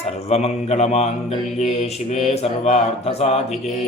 सर्वमङ्गलमाङ्गल्ये शिवे सर्वार्थसाधिके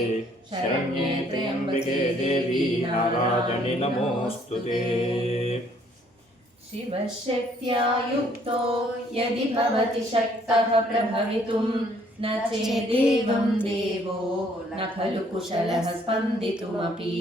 शरण्ये त्र्यम्बके देवी नारायणि नमोऽस्तुते। शिवशक्त्या युक्तो यदि भवति शक्तः प्रभवितुं न चेदेवं देवो न खलु कुशलः स्पन्दितुमपि।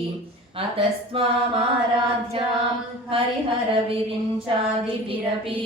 अतस्त्वामाराध्यां हरिहरविरिञ्चादिभिरपि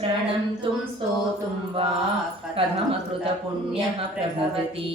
प्रणन्तुं स्तोतुं वा कथमकृतपुण्यः प्रभवति।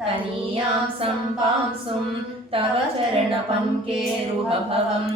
तनीयां सम्पांसुं तव चरणपङ्केरुहभवं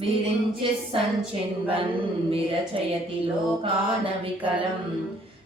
विरिञ्चिः सञ्चिन्वन् विरचयति लोकानविकलम्।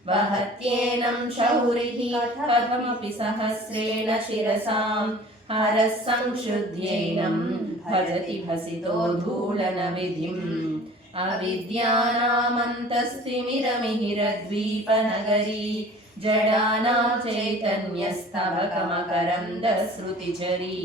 वहत्येनं शौरिः कथमपि सहस्रेण शिरसां हरः संक्षुध्यैनं भजति भसितो धूलनविधिम्। अविद्यानामन्तस्तिमिरमिहिरद्वीपनगरी जडानां चैतन्यस्तवकमकरन्दश्रुतिचरी।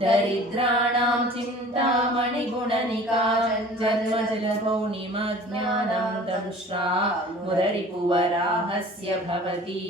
दरिद्राणां चिन्तामणिगुणनिका जन्मजलपौर्णिमाज्ञानं दंष्ट्रा मुररिपुवराहस्य भवति।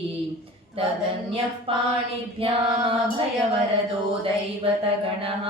तदन्यः पाणिभ्यामभयवरदो दैवतगणः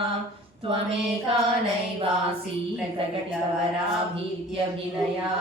त्वमेका नैवासि प्रकटितवराभीत्यभिनया।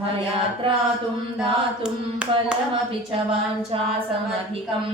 भयात्रातुं दातुं फलमपि च वाञ्छासमधिकम्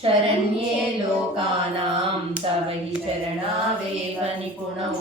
शरण्ये लोकानां तव हि शरणावेव निपुणौ।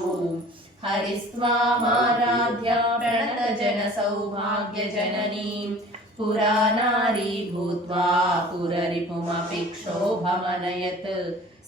हरिस्त्वामाराध्या प्रणतजनसौभाग्यजननीं पुरा नारी भूत्वा पुररिपुमपि क्षोभमनयत्।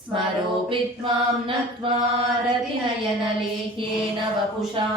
स्मरोऽपि त्वां नत्वा रतिनयनलेखेन वपुषा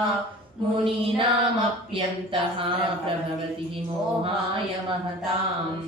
मुनीनामप्यन्तः प्रभवति मोहाय महताम्।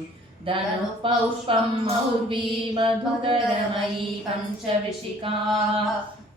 धनुः पौष्पं मौर्वी मधुकरमयी पञ्चविशिखा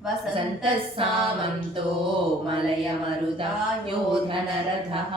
वसन्तः सामन्तो मलयमरुदा योधनरथः।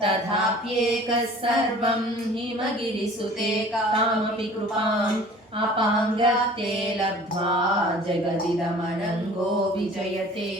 तथाप्येकः सर्वं हिमगिरिसुते कामपि कृपाम् अपाङ्गते लब्ध्वा जगदिदमनङ्गो विजयते।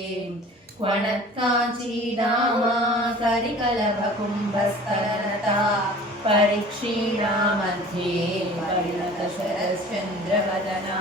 क्वणत्काञ्चीदामा करिकलभकुम्भस्तनता परिक्षीणा मध्ये परिणतशरश्चन्द्रवदना।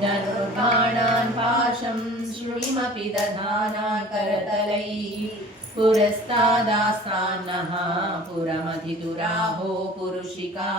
धनुर्बाणान् पाशं श्रुतिमपि दधाना करतलैः पुरस्तादास्तान्नः पुरमधिदुराहो पुरुषिका।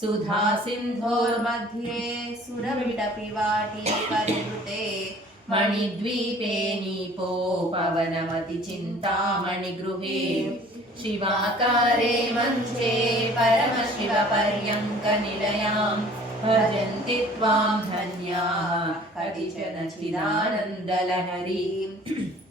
सुधा सिन्धोर्मध्ये सुरविटपि वाटी परिवृते मणिद्वीपे नीपो पवनमति चिन्तामणिगृहे। शिवाकारे मञ्चे परमशिवपर्यङ्कनिलयां भजन्ति त्वां धन्याः कतिचन चिदानन्दलहरीं।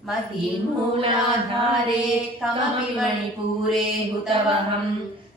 महीमूलाधारे कमपि मणिपूरे हुतवहं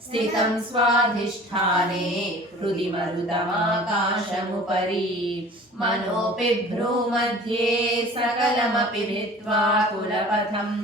स्थितं स्वाधिष्ठाने हृदि मरुतमाकाशमुपरि। मनोऽपि भ्रूमध्ये सकलमपि भित्त्वा कुलपथम्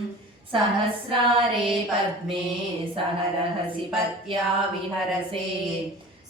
सहस्रारे पद्मे सहरहसि पत्या विहरसे।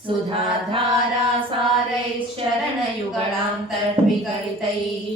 सुधाधारासारैः शरणयुगलान्तर्विकलितैः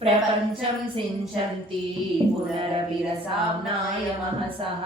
प्रपञ्चं सिञ्चन्ति पुनरविरसाम्नाय महसः।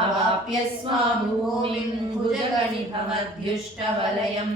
अवाप्य स्वाभूमिं भुजगणिभमध्युष्टवलयं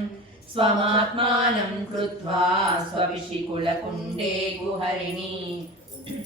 स्वमात्मानं कृत्वा स्वविशिकुलकुण्डे गुहरिणी।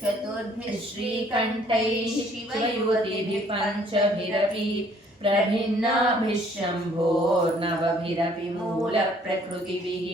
चतुर्भिः श्रीकण्ठैः शिवयुवतिभिः पञ्चभिरपि प्रभिन्नाभिः शम्भोर्नवभिरपि मूलप्रकृतिभिः।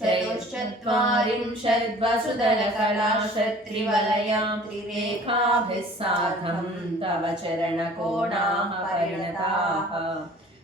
चतुश्चत्वारिंशद्वसुदलकलाशत्रिवलयां त्रिरेखाभिः सार्धं तव चरणकोणाः परिणताः।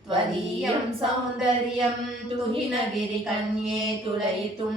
त्वदीयं सौन्दर्यं तुहिनगिरिकन्ये तुलयितुं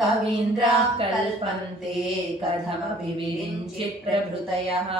कवीन्द्राः कल्पन्ते कथमपि विरिञ्चित् प्रभृतयः।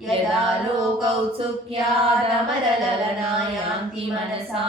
यदा लोकौत्सुक्यादमरललना यान्ति मनसा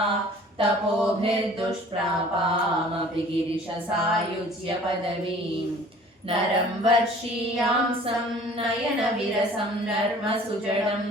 तपोभिर्दुष्प्रापामपि गिरिशसायुज्य पदवीम्। नरं वर्षीयांसं नयनविरसं नर्मसुजडं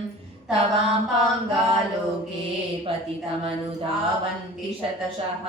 तवाम्पाङ्गालोके पतितमनुधावन्ति शतशः।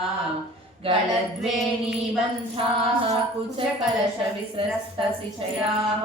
गलद्वेणीबन्धाः कुचकलशविस्रस्तसिचयाः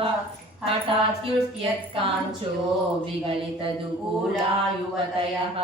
हठात्युट्यत्काञ्चो विगलितदुकूला युवतयः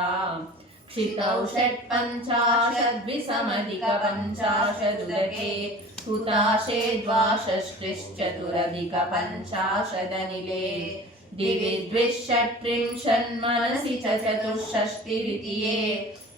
क्षितौ षट्पञ्चाशद्विसमधिकपञ्चाशदुदके हुताशे द्वाषष्टिश्चतुरधिकपञ्चाशदनिले दिवि द्विषट्त्रिंशन्मनसि च चतुष्षष्टिरितिये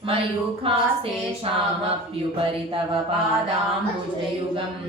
मयूखास्तेषामप्युपरि तव पादाम्बुजयुगम्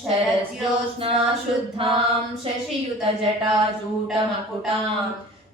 शरज्योत्स्ना शुद्धां शशियुतजटाजूटमकुटां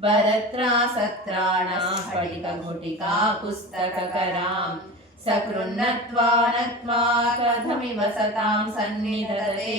भरत्रासत्राणां स्फटिकघुटिका पुस्तककरां सकृन्नत्वा नत्वा कथमिव सतां सन्निधते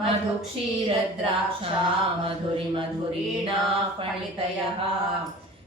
मधुक्षीरद्राक्षा मधुरिमधुरीणा फणितयः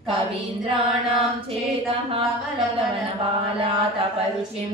कवीन्द्राणां चेतः कमलवनबालातपरुचिं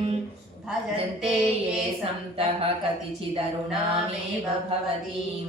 भजन्ते ये सन्तः कतिचिदरुणामेव भवतीं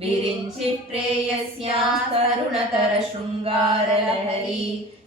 विरिञ्चिप्रेयस्यास्तरुणतरशृङ्गारलहरी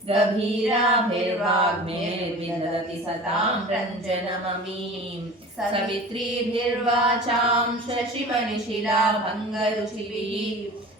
गभीराभिर्वाग्मेर्विदधति सतां रञ्जनममीं सवित्रीभिर्वाचां शशिमणिशिलाभङ्गरुचिभिः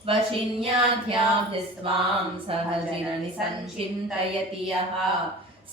वशिन्याध्याभिस्त्वां सहजननि सञ्चिन्तयति यः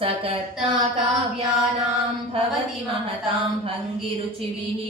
सकर्ता काव्यानां भवति महतां भङ्गिरुचिभिः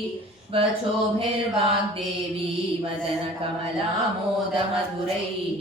वचोभिर्वाग्देवी वदनकमलामोदमधुरैः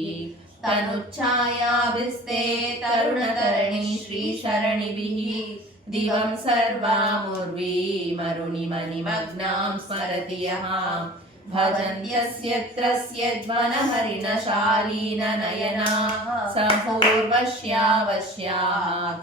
तनुच्छायाभिस्ते तरुणतरणि श्रीशरणिभिः दिवं सर्वामुर्वीमरुणिमनिमग्नां स्मरति यः भजन्त्यस्यत्रस्य ध्वनहरिणशालीननयना सपूर्वश्यावश्याः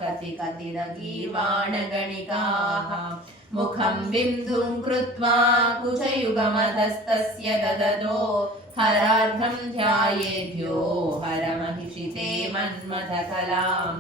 कतिकतिरगीर्वाणगणिकाः मुखं बिन्दुं कृत्वा कुचयुगमधस्तस्य ददतो हरार्धं ध्यायेभ्यो हरमहिषिते मन्मथकलां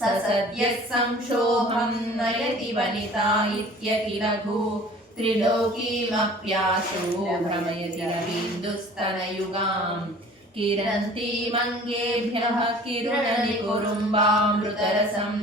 ससद्यः संक्षोभं नयति वनिता इत्यतिलघु त्रिलोकीमप्याशु भ्रमयति रवीन्दुस्तनयुगां किरन्तीमङ्गेभ्यः किरणनिकुरुम्बामृतरसं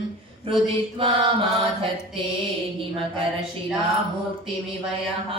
रुदित्वा माधत्ते हिमकरशिलामूर्तिमिव यः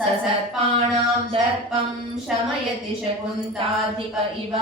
ससर्पाणां दर्पं शमयति शकुन्ताधिप इव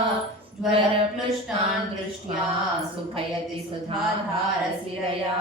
ज्वरप्लुष्टान् दृष्ट्या सुखयति सुधाधारसिरया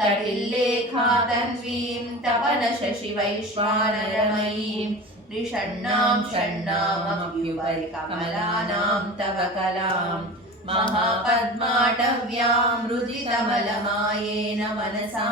तटिल्लेखातन्वीं तपनशशिवैश्वानरमयीं ऋषण्णां षण्णामप्युपरि कमलानां तव कलां महापद्माटव्यां रुदितमलमायेन मनसा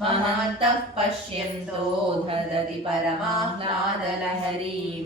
महान्तः पश्यन्तो ददति परमाह्लादलहरीं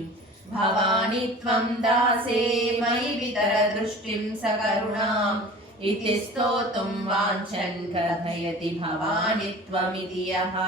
भवानि त्वं दासे मयि वितरदृष्टिं सकरुणाम् इति स्तोतुं वाञ्छन् कथयति भवानि त्वमिति यः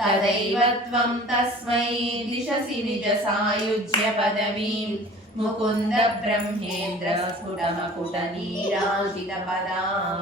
तदैव त्वं तस्मै दिशसि निजसायुज्य पदवीं मुकुन्द ब्रह्मेन्द्र स्फुटमकुटनीराजितपदां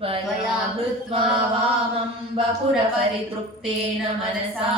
त्वया हृत्वा वामं वपुरपरितृप्तेन मनसा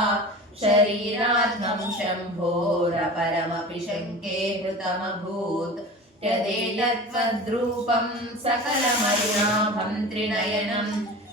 शरीरार्थं शम्भोरपरमपि शङ्के हृतमभूत् यदेतद्रूपं सकलमरुणाभं त्रिनयनं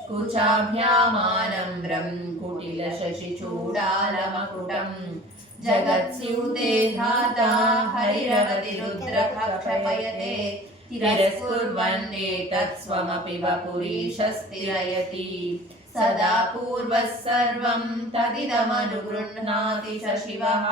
कुचाभ्यामानम्रं कुटिलशशिचूडालमकुटं जगत्स्यूते धाता हरिरवतिरुद्रकक्षपयते तिरस्कुर्वन्नेतत् स्वमपि वपुरीशस्तिरयति सदा पूर्वः सर्वं तदिदमनुगृह्णाति च शिवः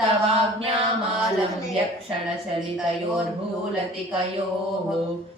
तवाज्ञामालम्ब्य क्षणचलितयोर्भूलतिकयोः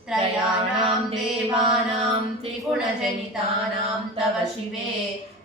त्रयाणां देवानां त्रिगुणजनितानां तव शिवे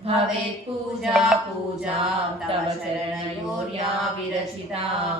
भवेत् पूजा तव चरणयोर्या विरचितां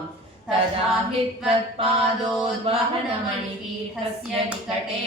तदा हि त्वत्पादोद्वहनमणिपीठस्य निकटे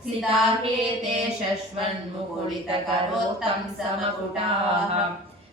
स्थिता हेते शश्वन्मुकुलितकरोत्तं समकुटाः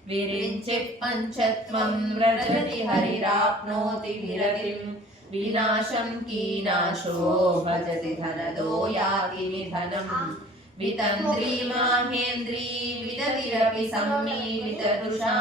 विरिञ्चित् पञ्चत्वं व्रजति हरिराप्नोति विरतिं विनाशं कीनाशो भजति धनदो याति निधनम् वितन्द्री माहेन्द्री विदतिरपि सम्मीलितदृशा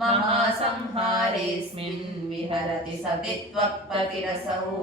महासंहारेऽस्मिन् विहरति सति त्वत्पतिरसौ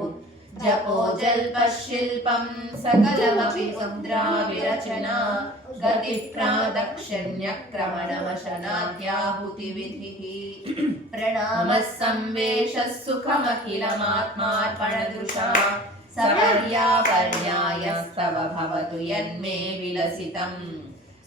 जपो जल्पशिल्पं सकलमपि मुद्रा विरचना गतिप्रादक्षिण्यक्रमणवशनाद्याहुतिविधिः प्रणामः संवेशः सुखमखिलमात्मार्पणदृशा सपर्यापर्यायस्तव भवतु यन्मे विलसितम्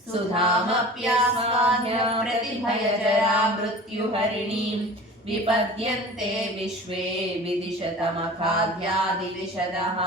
सुधामप्यास्वाद्य प्रतिभयजरा मृत्युहरिणीं विपद्यन्ते विश्वे विदिशतमखाद्यादिविशदः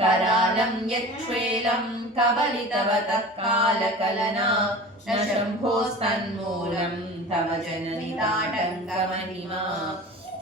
करालं यच्छ्वेलं कबलितवतः कालकलना न शम्भोस्तन्मूलं तव जननिताटङ्कमहिमा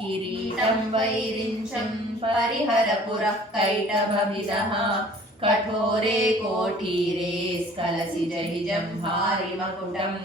किरीटं वैरिञ्चं परिहरपुरः कैटभभिदः कठोरे कोटीरे स्खलसिजहिजम्भारिमकुटम्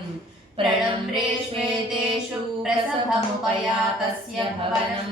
प्रणम्रे श्वेतेषु प्रसभमुपयातस्य भवनं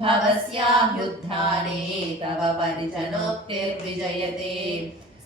भवस्याभ्युत्थाने तव परिजनोक्तिर्विजयते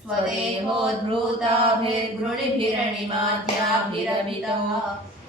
स्वदेहोद्धृताभिर्गृणिभिरणिमाद्याभिरभितः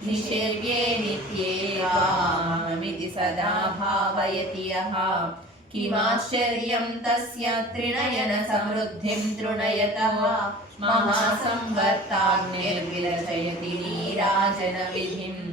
निषेव्ये नित्ये वाममिति सदा भावयति यः किमाश्चर्यं तस्य त्रिनयनसमृद्धिं तृणयतः महासंवर्ताग्निर्विरचयति नीराजनविधिम्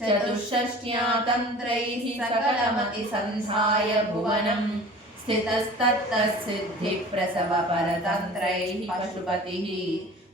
चतुष्षष्ट्या तन्त्रैः सकलमतिसन्धाय भुवनं स्थितस्तत्तत्सिद्धिप्रसवपरतन्त्रैः पशुपतिः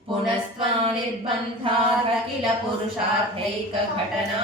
पुनस्त्वं निर्बन्धादखिल पुरुषार्थैकघटना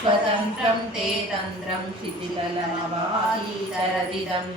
स्वतन्त्रं ते तन्त्रं क्षितितलमवायीतरदिदम्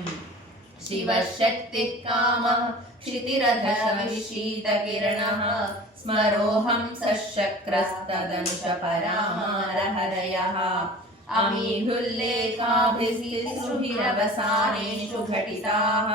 शिवशक्तिः कामः क्षितिरधशविशीतकिरणः स्मरोऽहं सशक्रस्तदंशपरामारहरयः अमीहुल्लेखाभिस्तिसृभिरवसानेषु घटिताः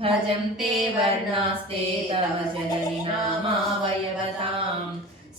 भजन्ते वर्णास्ते तव जननि नामावयवताम्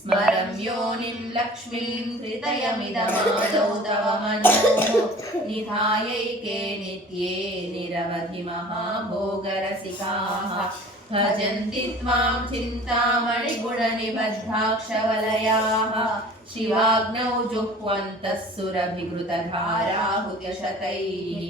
स्मरं योनिं लक्ष्मीं हृदयमिदमादौ तव मनोः निधायैके नित्ये निरवधि महाभोगरसिकाः भजन्ति त्वां चिन्तामणिगुणनिबद्धाक्षवलयाः शिवाग्नौ जुह्वन्तः सुरभिघृतधाराहुत्यशतैः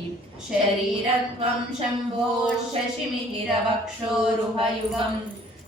शरीरं त्वं शम्भो शशिमिहिरवक्षोरुहयुगम्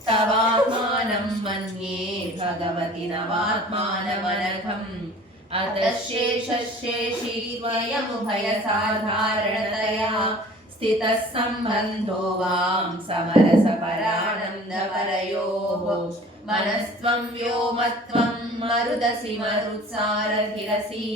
तवात्मानं मन्ये भगवति नवात्मानमनघम् अतः शेषशेषी त्वयमुभयसाधारणतया स्थितः सम्बन्धो वां समरसपरानन्दपरयोः मनस्त्वं व्योमत्वं मरुदसि मरुत्सारधिरसि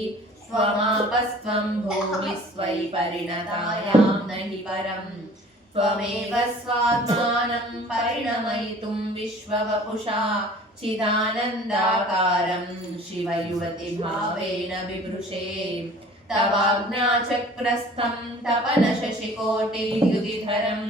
त्वमापस्त्वं भूमिस्त्वयि परिणतायां नहि परम् त्वमेव स्वात्मानं परिणमयितुं विश्ववपुषा चिदानन्दाकारं शिवयुवतिभावेन बिभृशे तवाज्ञाचक्रस्थं तपनशशिकोटिद्युतिधरं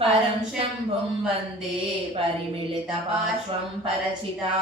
परं शम्भुं वन्दे परिमिलितपार्श्वं परचिता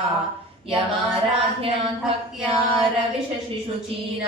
यमाराध्या भक्त्या रविशशिशुचीनामविषये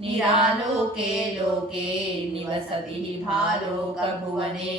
निरालोके लोके निवसति भालोकभुवने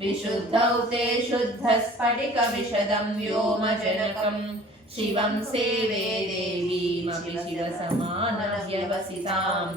विशुद्धौ ते शुद्धस्फटिकविशदं व्योमजनकं शिवं सेवे देवीमपि शिवसमानव्यवसितां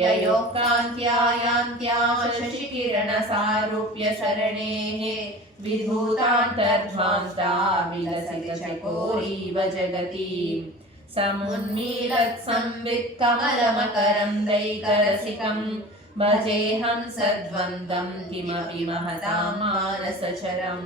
ययोः कान्त्या यान्त्या शशिकिरणसारूप्य शरणेः विधूतान्तर्ध्वान्ता विलसितचकोरीव जगतीम् समुन्मीलत्संवित्कमलमकरं दैकरसिकं भजेऽहं सद्वन्द्वं किमपि महतां मानसचरम्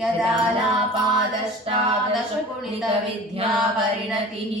यदालापादष्टादशकुणितविद्या परिणतिः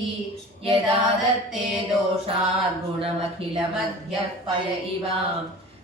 यदा दत्ते दोषाद्गुणमखिलमध्यपय इव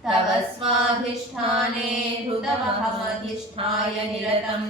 तव स्वाधिष्ठाने हृदमहमधिष्ठाय निरतं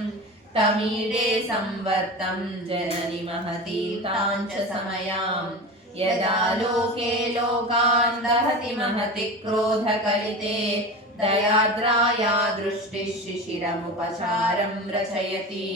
तमीडे संवर्तं जननि महतीं तां च समयां यदा लोके लोकान् दहति महति क्रोधकलिते दयाद्राया दृष्टिः शिशिरमुपचारं रचयति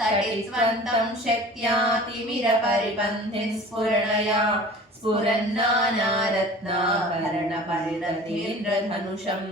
तटिस्वन्तं शक्त्या तिमिरपरिपन्थिं स्फुरणया स्फुरन्नानारत्नाभरणपरिणतीन्द्रधनुषम्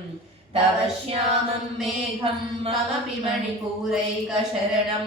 तव श्यामं मेघं ममपि मणिपूरैकशरणं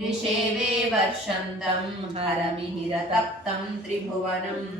निषेवे वर्षन्तं हरमिहिरतप्तं त्रिभुवनम्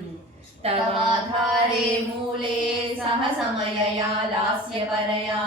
तवाधारे मूले सहसमयया लास्यपरया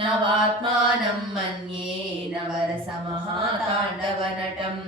नवात्मानं मन्ये नवरसमहाताण्डवरते नटम्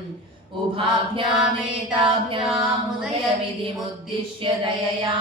उभाभ्यामेताभ्यामुदयविधिमुद्दिश्य दयया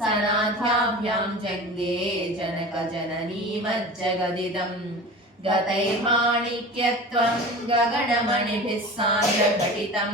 सनाथ्याभ्यां जङ्गे जनकजननीमज्जगदिदम् गतैर्माणिक्यत्वं गगनमणिभिः सान्द्रघटितं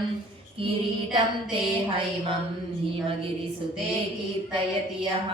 किरीटं ते हैमं हिमगिरिसुते कीर्तयति यः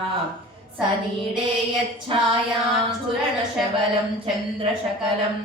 स नीडे यच्छायां स्फुरणशबलं चन्द्रशकलं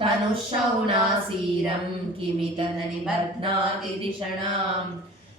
धनुःशौणासीरं किमितनिबध्नाति दिशणां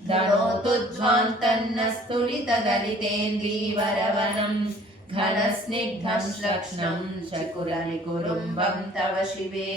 धनोतुध्वान्तन्नस्तुलितदलितेन्द्रीवरवनं घनस्निग्धं श्लक्ष्णं शकुरनिकुरुम्बं तव शिवे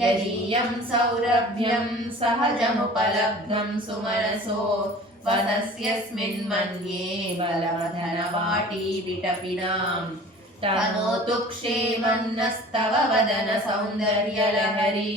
यदीयं सौरभ्यं सहजमुपलब्धं सुमनसो वनस्यस्मिन् मन्ये बलवधनवाटी विटपिनां तनोतु क्षेमन्नस्तव वदन सौन्दर्यलहरी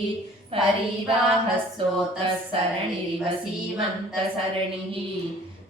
परिवाहस्रोतः सरणिरिव सीमन्तसरणिः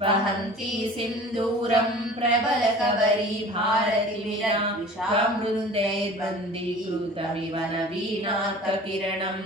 वहन्ती सिन्दूरं प्रबलकवरी भारतिविरामृदैर्बन्दीकृतमिव नवीनार्ककिरणम्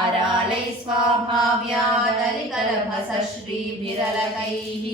अरालैः स्वाभाव्यादलिकलभसश्रीभिरलकैः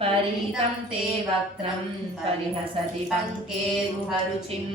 परीतं ते वक्त्रं परिहसति पङ्केरुहरुचिं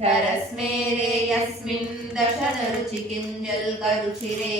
धरस्मेरे यस्मिन् दशनरुचिकिञ्जल्करुचिरे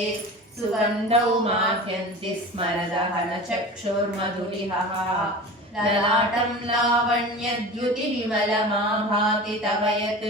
सुगन्धौ माह्यन्ति स्मरदहनचक्षुर्मधुरिहः ललाटं लावण्यद्युतिविमलमाभाति तव यत्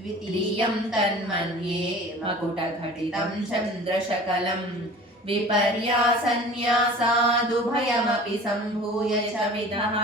द्वितीयं तन्मन्ये मकुटघटितं चन्द्रशकलं विपर्यासन्न्यासादुभयमपि सम्भूय च विदः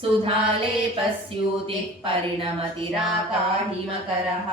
सुधालेपस्यूतिः परिणमतिराकाहिमकरः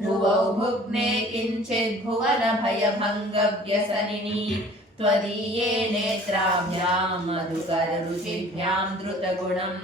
भ्रुवौ भुग्ने किञ्चित् भुवनभयभङ्गव्यसनिनी त्वदीये नेत्राभ्यां मधुकररुचिभ्यां द्रुतगुणम्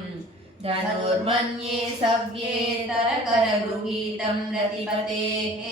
धनुर्मन्ये सव्ये तरकरगृहीतं रतिपतेः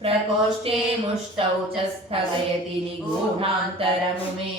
प्रकोष्ठे मुष्टौ च स्थगयति निगूढान्तरमुमे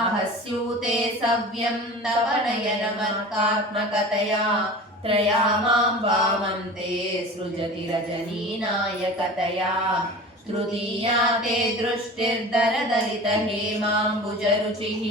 अहस्यूते सव्यं तव नयनमर्कात्मकतया त्रयामां वामन्ते सृजति रजनीनायकतया तृतीया ते दृष्टिर्दरदलितहेमाम्बुजरुचिः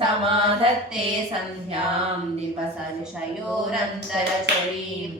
समाधत्ते सन्ध्यां दिवसर्षयोरन्तरचरीं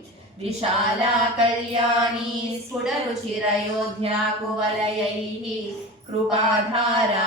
विशाला कल्याणी स्फुटरुचिरयोध्याकुवलयैः कृपाधारा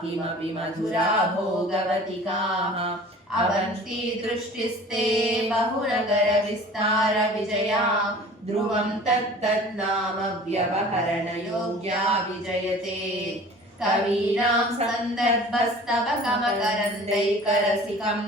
किमपि मधुरा भोगवतिकाः अवन्ती दृष्टिस्ते बहुनगरविस्तारविजया ध्रुवं तत्तन्नाम व्यवहरणयोग्या विजयते कवीनां सन्दर्भस्तव कमकरन्दैकरसिकं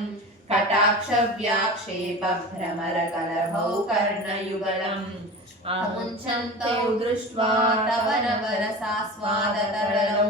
कटाक्षव्याक्षेपभ्रमरकलभौ कर्णयुगलम् अमुञ्चन्तौ दृष्ट्वा तव नवरसास्वादतरलौ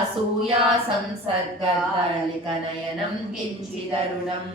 असूया संसर्गलिकनयनं किञ्चिदरुणम्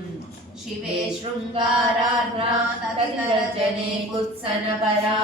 शिवे शृङ्गारार्द्रा ततिरजने कुत्सनपरा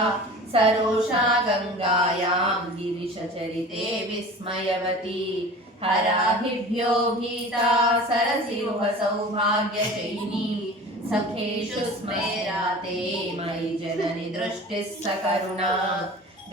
सरोषा गङ्गायां गिरिशचरिते विस्मयवती हराहिभ्यो भीता सरसिरुह सौभाग्यचैनी सखेषु स्मैराते मयि जननि दृष्टिः सकरुणा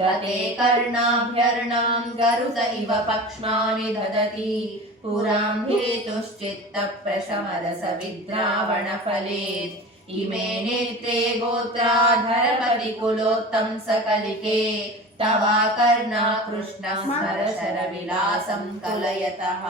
गते कर्णाभ्यर्णां गरुत इव पक्ष्मानि ददति पुरां हेतुश्चित्तप्रशमरसविद्रावणफले इमे नेत्रे गोत्राधरपतिकुलोत्तं सकलिके तवा कर्णा कृष्णं हरशरविलासं तुलयतः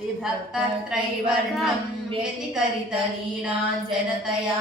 विभक्तत्रैवर्णं व्यतिकरितनीलाञ्जनतया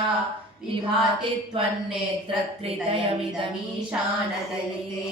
विभाति त्वन्नेत्रत्रितयमिदमीशानदयिते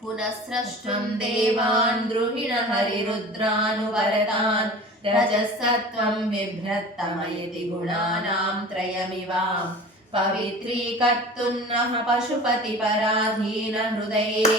पुनः स्रष्टुं देवान् द्रुहिणहरिरुद्रानुवरतान् रजसत्त्वं बिभ्रत्तमयति गुणानां त्रयमिवां पवित्रीकर्तुन्नः पशुपतिपराधीनहृदये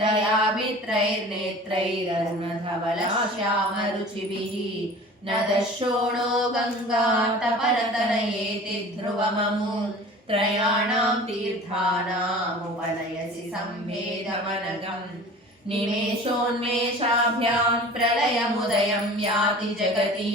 दयाभित्रैर्नेत्रैररुणधवलश्यामरुचिभिः न दशोणो गङ्गा तपनतनयेति ध्रुवममु त्रयाणां तीर्थानामुपनयसि सम्भेदमनघम् निमेषोन्मेषाभ्यां प्रलयमुदयं याति जगति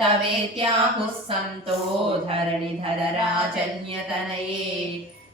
तवेत्याहुः सन्तो धरणिधरराजन्यतनये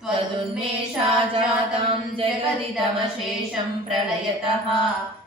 त्वदुन्मेषा जातं जगदिदमशेषं प्रलयतः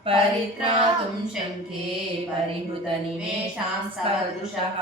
परित्रातुं शङ्खे परिहृतनिमेषां सदृशः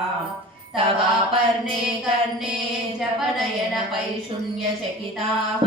तवापर्णे कर्णे जपनयनपैशून्यचकिताः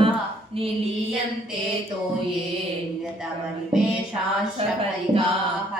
निलीयन्ते तोये नियतमनिमेषाश्रपरिकाः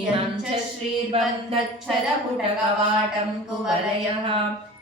इमं च श्रीर्बन्धच्छदपुटकवाटं कुवलयः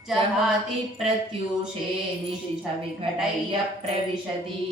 जहाति प्रत्यूषे निशिछ विघटय्य प्रविशति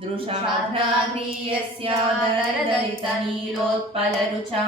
दृशाभ्राग्रीयस्यादरदलितनीलोत्पलरुचा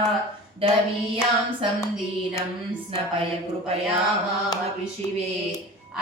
दवीयां संदीनं स्नपय कृपया मामपि शिवे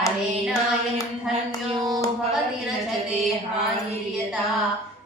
अनेनायं धन्यो भवति न च देहायिर्यथा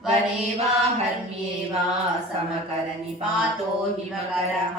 वने वा हर्म्ये वा समकरनिपातो हिमकरः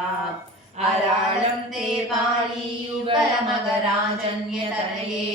अराळं ते पाळीयुगलमगराजन्यतनये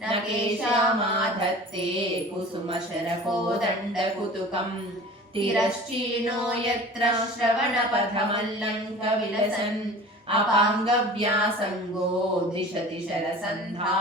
न केशामाधत्ते कुसुमशरकोदण्डकुतुकम् तिरश्चीर्णो यत्र श्रवणपथमल्लङ्कविलसन् अपाङ्गव्यासङ्गो दिशति शरसन्धानधिषणाम्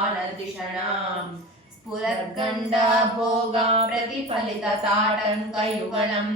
स्फुरद्गण्डभोगा प्रतिफलितताटङ्कयुगलम्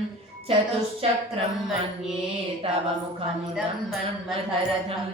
चतुश्चक्रं मन्ये तव मुखमिदं मन्मथरथम्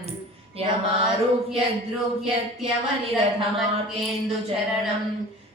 यमारुह्य द्रुह्यत्यवनिरथमार्केन्दुचरणम्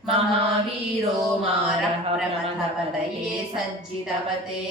महावीरो मारः प्रमथपतये सज्जितपते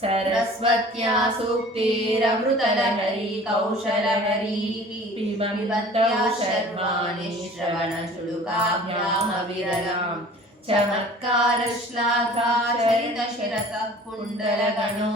सरस्वत्या सूक्तिरमृतलहरी कौशलहरीः पिबन्तौ शर्वाणि श्रवणचुडुकाभ्यामविरलाम् चमत्कारश्लाघाचरितशिरसः कुण्डलगणो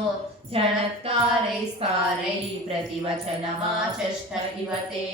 झणत्कारैस्तारैः प्रतिवचनमाचष्ट इव ते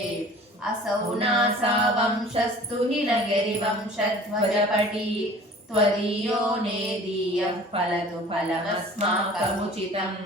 असौ नासा वंशस्तु हिलगिरिवंशध्वजपटी त्वदीयो नेदीयः फलतु फलमस्माकमुचितम्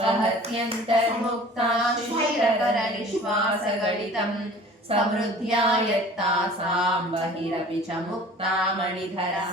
वहत्यन्तर्मुक्ताश्वैरकरनिश्वासगलितम् समृद्ध्या यत्तासां बहिरपि च मुक्ता मणिधरः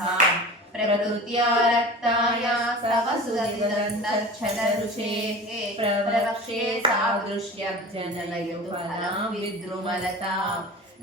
प्रकृत्या रक्ताया सवसुदन्तच्छदरुषेः प्रवक्षे सादृश्यं जनलयुफलां विद्रुमलता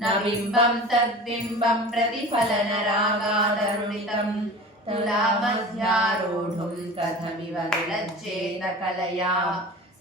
न बिम्बं तद्बिम्बं प्रतिफलनरागादरुणितं तुलामध्यारोढुं कथमिव विलज्जेत कलया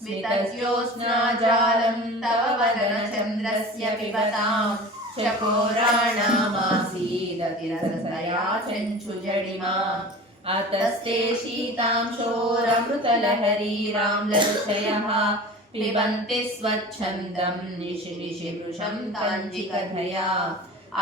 स्मितज्योत्स्नाजालं तव वदनचन्द्रस्य पिबतां चकोराणामासीदतिरसया चञ्चुजडिमा अतस्ते शीतांशोरमृतलहरीराम्लरुचयः पिबन्ति स्वच्छन्दं निशिनिशिवृशं काञ्चिकधया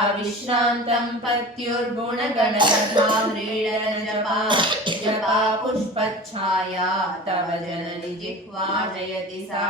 अविश्रान्तं पत्युर्गुणगणकथा व्रीडनजपा जपा पुष्पच्छाया तव जननि जिह्वा जयति सा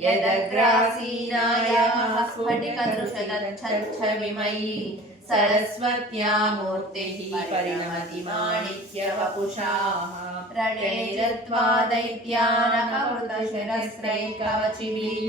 यदग्रासीनायाः स्फटिकदृशदच्छच्छविमयी सरस्वत्या मूर्तिः परिणमति माणिक्यवपुषाः प्रणेजत्वा दैत्यानपहृतशिरस्रैकवचिभिः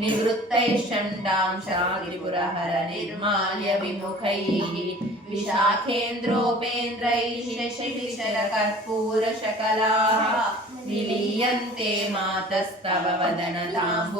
निवृत्तैः षण्डांशागिरिपुरहर निर्माल्य विमुखैः विशाखेन्द्रोपेन्द्रैः शशिविशरकर्पूरशकलाः निलीयन्ते मातस्तव वदनताम्बूलकबलाः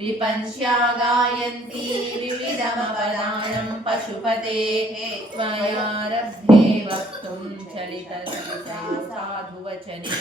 विपञ्च्या गायन्ती विविधमपदानं पशुपतेः त्वयारब्धे वक्तुं चलितस्मिता साधुवचने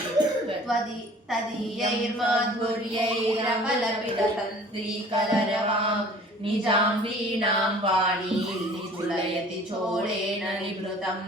तदीयैर्माधुर्यैरमलपिततन्त्रीकलरवां निजां वीणां वाणीं निचुलयति चोरेण निभृतम्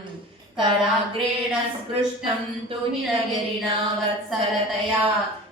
कराग्रेण स्पृष्टं तु हिनगिरिणा वत्सलतया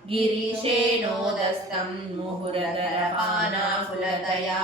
गिरीशेनोदस्तं मुहुरधरपानाकुलतया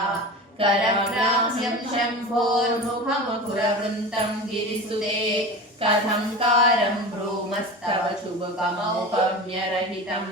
करग्राह्यं शम्भोर्मुखमुखुरवृन्तं गिरिसुते कथं कारं भ्रूमस्तव शुभकमौपम्यरहितम्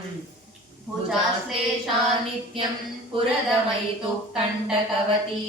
भुजाश्लेषा नित्यं पुरदमयितुः कण्टकवती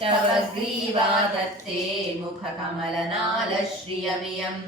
तव ग्रीवा दत्ते मुखकमलनालश्रियमियम्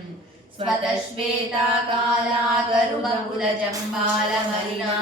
स्वतश्वेता काला गरुडकुलजम्बालमलिना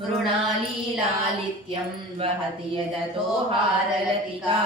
मृणालीलालित्यं वहति यदतो हारलतिका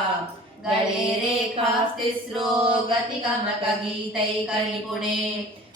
गले रेखास्तिस्रो गतिकमकगीतैकनिपुणे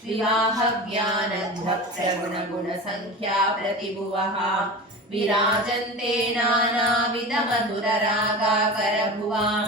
विवाहव्यानध्वप्रगुणगुणसङ्ख्या प्रतिभुवः विराजन्ते नानाविधमधुररागाकरभुवां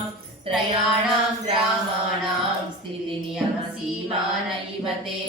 त्रयाणां ग्रामाणां स्थितिनियमसीमान इव ते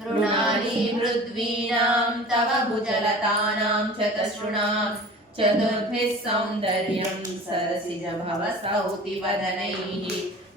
मृणाली मृद्वीनां तव भुजलतानां चतुर्षॄणां चतुर्भिः सौन्दर्यं सरसिज भवस्तौतिवदनैः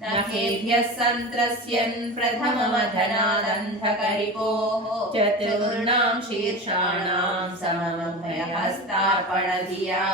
नखेभ्यः सन्त्रस्यन् प्रथममधनादन्धकरिपोः चतुर्णां शीर्षाणां सममभयहस्तार्पणधिया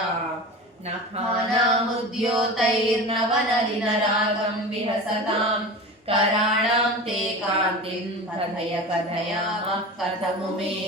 नखानामुद्योतैर्नवनलिनरागं विहसतां कराणां ते कान्तिं कथय कथयामः कथमुमे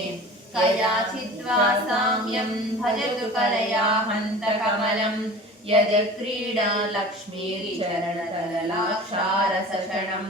कयाचिद्वा साम्यं भजतु कलया हन्तकमलं यदि क्रीडा लक्ष्मीर्चरणतललाक्षारसषणं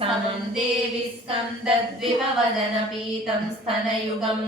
समं देवि स्कन्दद्विमवदनपीतं स्तनयुगं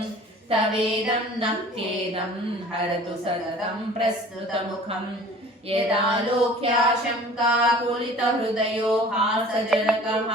तवेदं नः खेदं हरतु सततं प्रस्तुतमुखं यदालोक्याशङ्काकुलितहृदयो हासजनकः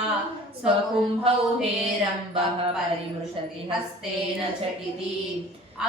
स्वकुम्भौ हेरम्बः परिमृशति हस्तेन झटिति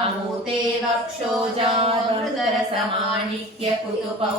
अमूते वक्षोजामृतरसमाणिक्यकुतुपौ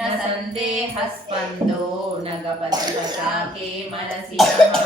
न सन्देहस्पन्दो न गपतिपताके मनसि नः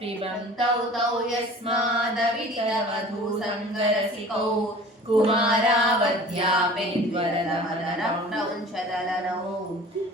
पिबन्तौ तौ यस्मादविदितवधूसङ्गरसिकौ कुमारावध्यापिद्वरदमदनौ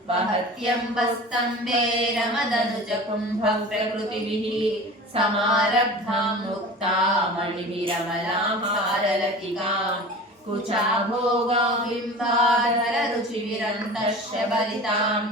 वहत्यम्बस्तम्बे रमदनुजकुम्भप्रकृतिभिः समारब्धां मुक्तामणिभिरमलां हारलतिकां कुचाभोगां बिम्बाधररुचिविरन्तः शबलितां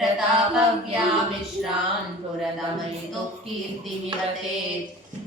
प्रतापव्यामिश्रां पुरदमयितुः कीर्तिमिवते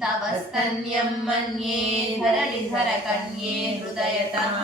तव स्तन्यं मन्ये धरणिधरकन्ये हृदयतः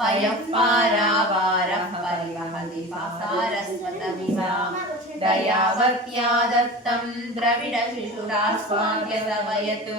पयः पारावारः परिवहति सारस्वतमिव दयावत्या दत्तं द्रविडशिशुरास्वाद्य तवयतु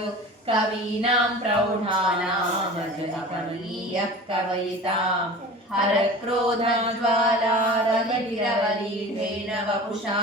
कवीनां प्रौढानामजकमनीयः कवयिताम् हरक्रोधज्वालारविरवलीढेन वपुषा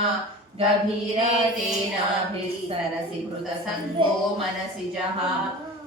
गभीरे तेनाभिसरसि कृतसङ्गो मनसि जः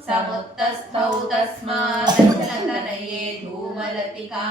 समुत्तस्थौ तस्मादचलतनये धूमलतिका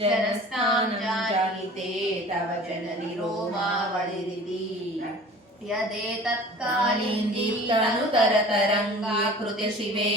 जनस्तानं जायिते तव जननि रोमावलिरिति यदेतत्कालीन्दीप्तनुतरतरङ्गाकृति शिवे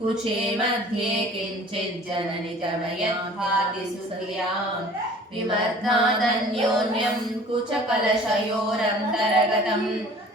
कुचे मध्ये किञ्चिज्जननि जनयन् भाति सुधियाम् विमर्धादन्योन्यं कुचकलशयोरन्तरगतं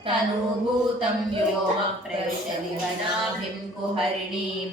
तनुभूतं व्योम प्रविशति वनाभिं कुहरिणीं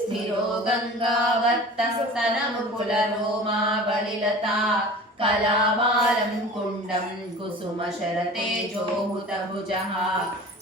स्थिरो गङ्गावर्तस्तनमुकुलरोमावलिलता कलावालं कुण्डं कुसुमशरतेजोहुतभुजः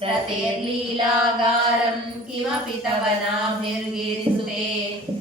रतेर्लीलागारं किमपि तव नाभिर्गिरिसुते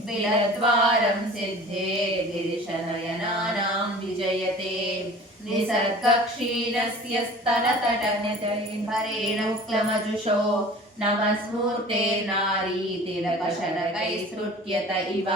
बिलद्वारं सिद्धे गिरिशनयनानां विजयते निसर्गक्षीणस्य स्तनतटहरेणुक्लमजुषो नमस्मूर्ते नारी तिलकशनकैस्तृट्यत इव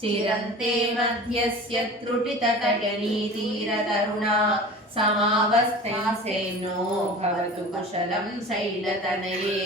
चिरन्ते मध्यस्य त्रुटितटनीतीरतरुणा समावस्थासेनो भवतु कुशलं शैलतनये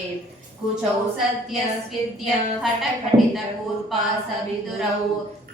कुचौ सद्यस्विद्य हठघटितकूर्पासविदुरौ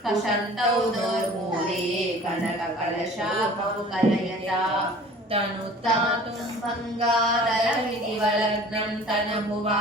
कषन्तौ दोर्मूले कनककलशाभौ कलयता तनुत्तातुं भङ्गारलविधिवलग्नं तनभुवा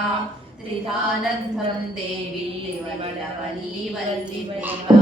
त्रिधानन्धं देवी वल्लीवल्लिभेवा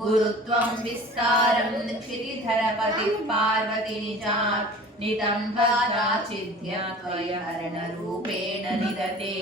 गुरुत्वं विस्तारं क्षितिधरपतिः पार्वती निजात् नितम्बराचिध्या त्वयहरणरूपेण निदते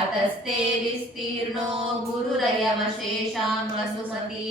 अतस्ते विस्तीर्णो गुरुरयमशेषां वसुमती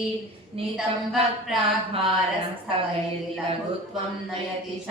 नितम्बप्राग्भारस्थगैर्लघुत्वं नयति च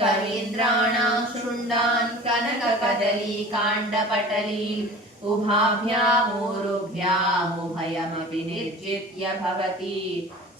कवीन्द्राणां शृण्डान् कनककदलीकाण्डपटलीम् उभाभ्यामूरुभ्यामुभयमपि निर्जित्य भवति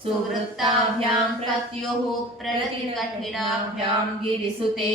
सुवृत्ताभ्यां प्रत्युः प्रलतिकठिनाभ्यां गिरिसुते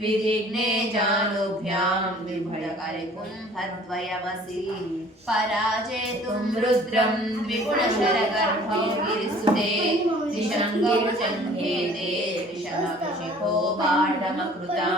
विधिघ्ने जानुभ्यां विभडकरिकुम्भद्वयमसि पराजेतुं रुद्रं विपुणशरगर्भौ गिरिसुते त्रिशङ्कुचङ्घेते विषमभिषिको बाढमकृता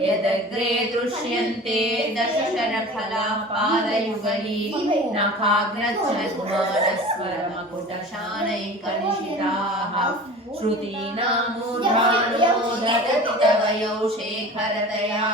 यदग्रे दृश्यन्ते दशशरफलाः पादयुगली नखाग्रच्छद्मानस्वरमकुटशानैकनिशिताः श्रुतीनामूर्धानो ददति तव यौ शेखरतया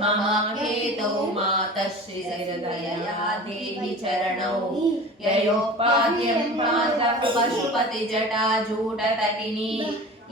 मम केतौ मातः श्रीहृदया देहि चरणौ ययोपाद्यं पादः पशुपतिजटाजूटतटिनी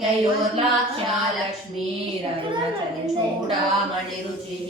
ययोर्लाक्ष्या लक्ष्मीररुणचलचूडामणिरुचिः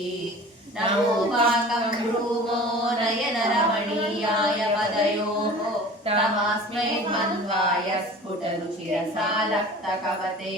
नमो पाकं भ्रूमो नयनरमणीयाय पदयोः तमस्मै द्वन्द्वाय स्फुटरुचिरसालक्तकवते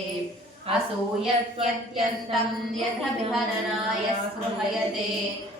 असूयत्यत्यन्तं यथभिहननाय स्पृहयते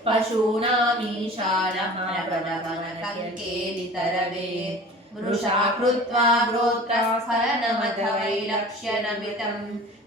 पशूनामीशानः प्रबलवनकङ्केलितरवे वृषा कृत्वा गोत्रस्खलनमथवैलक्ष्यनमितं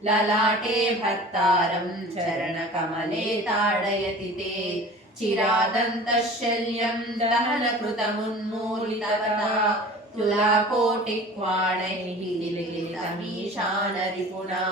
ललाटे भर्तारं चरणकमले ताडयति ते चिरादन्तशल्यं दहनकृतमुन्मूलितवता तुलाकोटिक्वाणैः लिलितमीशानरिपुणा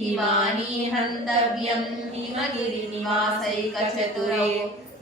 हिमानी हन्तव्यं हिमगिरिनिवासैकचतुरे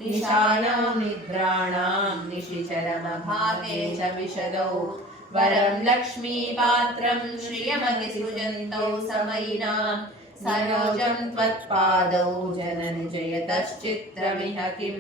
निशायां निद्राणां निशिचरमभागे च विशदौ वरं लक्ष्मीपात्रं श्रियमगिसृजन्तौ समयिनां सरोजं त्वत्पादौ जननि जयतश्चित्रमिह किं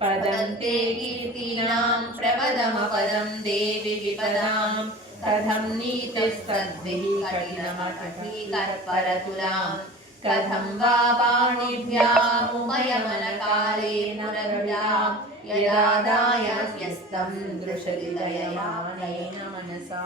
पदं ते कीर्तीनां प्रपदमपदं देवि विपदां कथं नीतस्तद्भिः कठिनमठीकर्परतुलां कथं वा पाणिभ्यामुमयमनकाले पुनरुलां यदादायस्तं दृशति दयया नयेन मनसा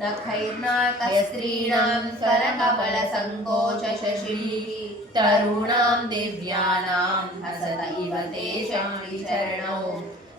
नखैर्नाकस्त्रीणां करकमलसङ्कोचशशिः तरूणां दिव्यानां हसत इव तेषां चरणौ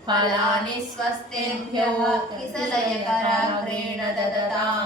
फलानि स्वस्तेभ्यो किसलयकराग्रेण ददतां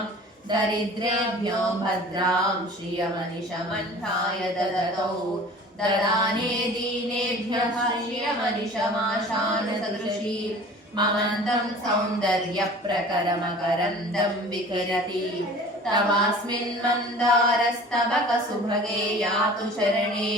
दरिद्रेभ्यो भद्रां श्रियमनिशमह्नाय ददतौ ददाने दीनेभ्यः श्रियमनिशमाशानसदृशी ममन्दं सौन्दर्यप्रकरमकरन्दं विकिरति तवास्मिन् मन्दारस्तबकसुभगे यातु शरणे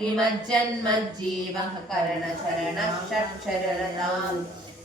निमज्जन्मज्जीवः करणचरणः षट्चररतां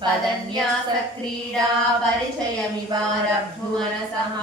पदन्यासक्रीडा परिचयमिवारब्धुमनसः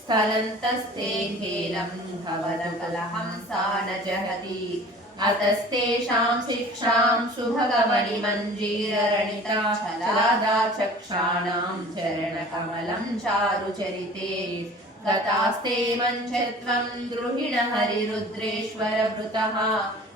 स्खलन्तस्ते खेलं भवदकलहंसा न जहति अतस्तेषां शिक्षां शुभगमनिमञ्जीररणिता छलादाचक्षाणां चरणकमलं चारुचरिते गतास्ते मञ्चत्वं द्रुहिणहरिरुद्रेश्वरभृतः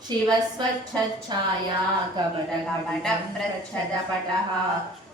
शिवस्वच्छच्छाया कपटप्रच्छदपटः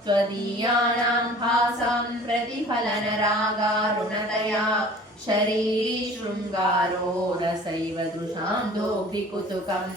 त्वदीयानां भासां प्रतिफलनरागारुणतया शरीरी शृङ्गारो रसैव दृशां दोघिकुतुकम्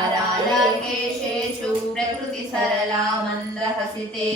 अरालकेशेषु प्रकृतिसरला मन्दहसिते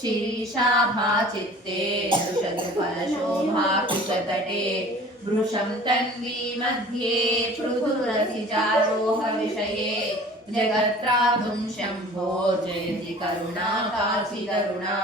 शिरीषाभाचित्ते दृशतु फलशोभाकुशतटे वृषं तन्वी मध्ये पृथुरसिजारोहविषये जगत्रातुं शम्भोर्जयति करुणा काचिदरुणा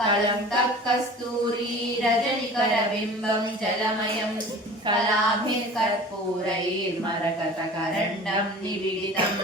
कलङ्कः कस्तूरी रजनिकरबिम्बं जलमयं कलाभिर्कर्पूरैर्मरकतकरण्डं निविडितम्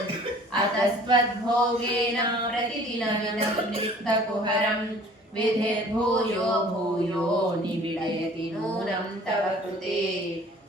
अतस्त्वद्भोगेन प्रतिदिनमिदं नित्यकुहरं विधिर्भूयो भूयो निविडयति नूनं तव कृते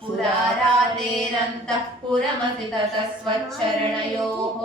पुरारातेरन्तः पुरमति ततः स्वच्छरणयोः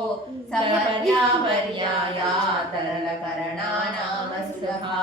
सपर्यापर्याया तरलकरणानामसुरहा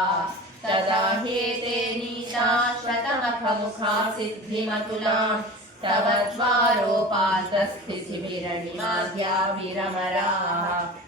तदा ह्येते नीता शतमखमुखा सिद्धिमतुलां तव द्वारोपान्तस्थितिभिरणिमाद्या विरमराः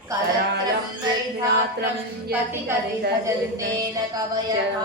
करालं वैधात्रं यतिकरितजल्देन कवयः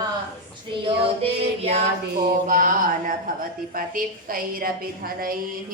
श्रियो देव्या देवा न भवति पतिः कैरपि धनैः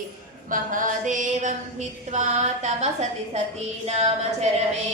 महादेवं हित्वा तपसति सती नाम चरमे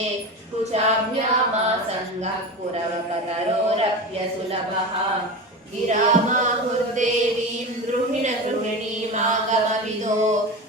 कुचाभ्यामासङ्गः पुरवकतरोरप्यसुलभः गिरामाहुर्देवीं द्रुहिणगृहिणीमागमविदो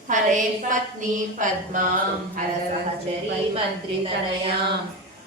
हरे पत्नी पद्मां हरसहचरीमन्त्रितनयां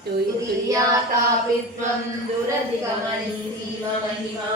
तुल्यातापि त्वं दुरधिगमनीव महिमा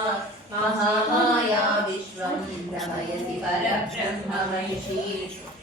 महामाया विश्वं भ्रमयति परब्रह्ममहिषी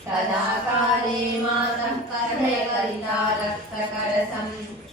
तदा काले मातः करयकरितारक्तकरसं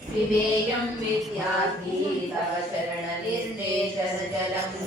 पिबेयं विद्यार्थी तव चरणनिर्देशनजलम्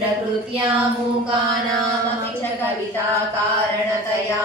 प्रकृत्या मूकानामपि च कविताकारणतया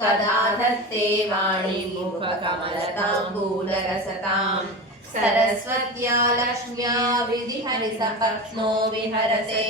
कदा धत्ते वाणी मुखकमलताम्बूलरसताम् सरस्वत्या लक्ष्म्या विधिहरिसपत्नो विहरते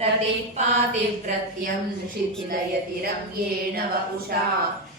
रतिः पातिव्रत्यं शिथिलयति रम्येण वपुषा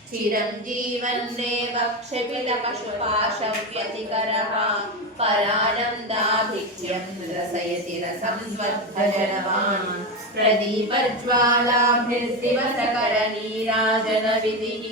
चिरञ्जीवन्नेव क्षिपितपशुपाशव्यतिकरः परानन्दाभिक्ष्यं रसयति रसं स्वद्धजनवान् प्रदीपज्वालाभिर्दिवसकरनीराजनविधिः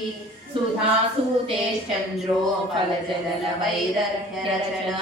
सुधासूतेश्चन्द्रो फलजलवैदर्भ्यरचना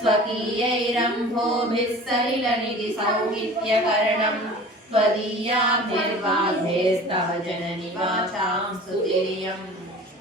स्वकीयैरम्भोभिः सलिलनिधिसौहित्यकरणम् त्वदीयाभिर्वाग्भेस्तव जननि वाचां सुतिर्यम्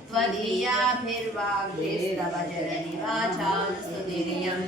त्वदीयाभिर्वाग्भेस्तव जननि वाचां सुतिर्यम्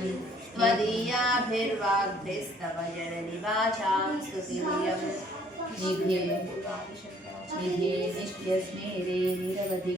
त्वदीयाभिर्वाग्भेस्तव जननि वाचां सुतिर्यम् निधे निधे निष्यस्मेरे निरवधि